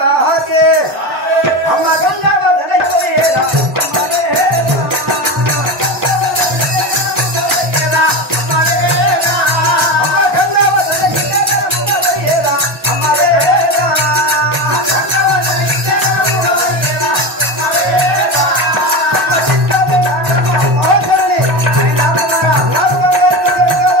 మాతాకే అమ్మ గంగావదన కోయేరా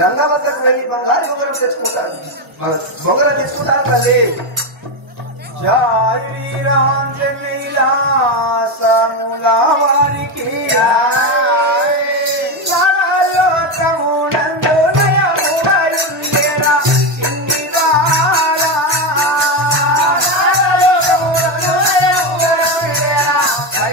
గంగా వద్దకు వెళ్ళి బంగారు బొంగరం తెచ్చుకుంటారు బొంగరం తెచ్చుకుంటారు తల్లి జై వీరాంజనేయులా సములా వారికి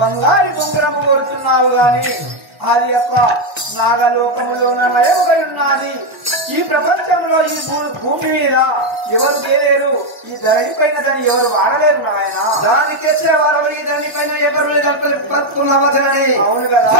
బంగారు బొంగరము కోరుతున్నావు గాని అది యొక్క నాగలోకములోన లయముగా ఉన్నది. ఈ ప్రపంచంలో ఈ భూమి మీద ఎవరు చేయలేరు, ఈ ధరణి పైన దాన్ని ఎవరు వాడలేరు నాయన. దాన్ని తెచ్చే వారు ఈ ధరణి పైన ఎవరు లేదని అవును కదా.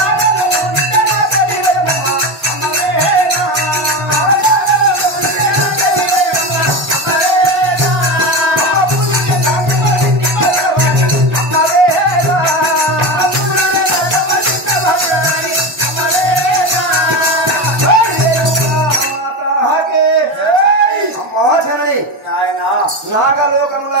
నాగలోకములా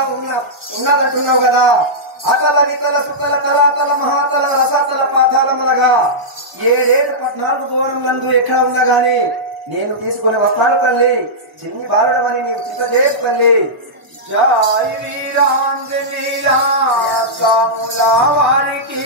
ఉన్నదంటున్నావు కదా. అతల వితల సుతల తలాతల మహాతల రసాతల పాతాళమునగా 7-14 దూరములందు ఎక్కడ ఉన్నా గాని నేను తీసుకుని వస్తాను తల్లి. చిన్ని బాలుడమని నీవు చింత చేయకు తల్లి. జై వీరాంజనేయులా సములా వారికి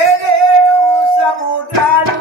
7 సముద్రాలు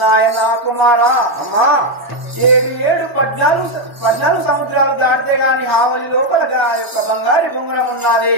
నాయనా కుమారా అమ్మా 14 సముద్రాలు దాటితే గాని ఆవలి లోపల ఆ యొక్క బంగారు బొంగరం ఉన్నది.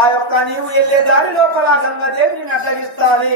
ఆ యొక్క నీవు వెళ్ళే దారి లోపల గంగాదేవి నిన్ను అడ్డగిస్తాది.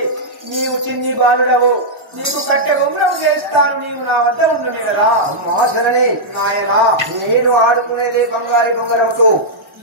నీవు చిన్ని బాలుడవు, నీకు కట్టె బొంగరం చేస్తాను, నీవు నా వద్ద ఉండునే కదా. మాసనని నాయనా నేను ఆడుకునేది బంగారి బొంగరంతో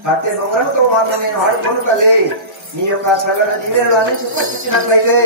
కట్టె బొంగరంతో మాత్రం నేను ఆడుకోను తల్లి. నీ యొక్క చల్లని దీవెనలు అందించి పట్టించినట్లయితే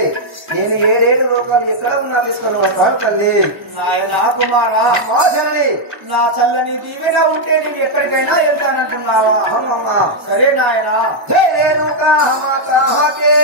నేను 7 లోకాలు ఎక్కడ ఉన్నా తీసుకొని వస్తాను తల్లి. నాయనా కుమారా మాసనని నా చల్లని దీవెన ఉంటే నేను ఎక్కడికైనా వెళ్తానంటున్నావా? అమ్మమ్మా సరే నాయనా. జై రేణుకా మాతా హాకే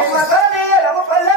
అమ్మగానే రమ పల్లె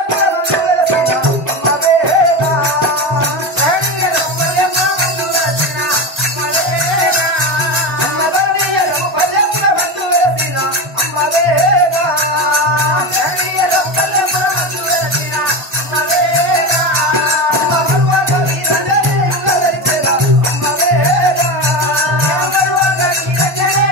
అమ్మవే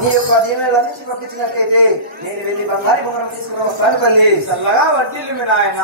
నీ యొక్క దీవెనలు అందించి పంపించినట్లయితే నేను వెళ్ళి బంగారి బొంగరం తీసుకుని వస్తాను తల్లి. చల్లగా వడ్డీలు మీ నాయన.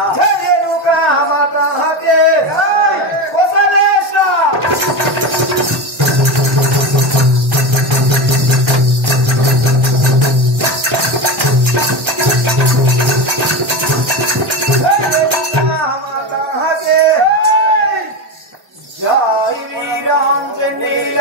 జై వీరాంజనేయ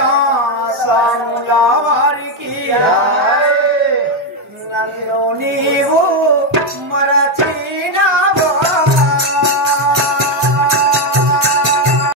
సాముల వారికి నన్ను నీ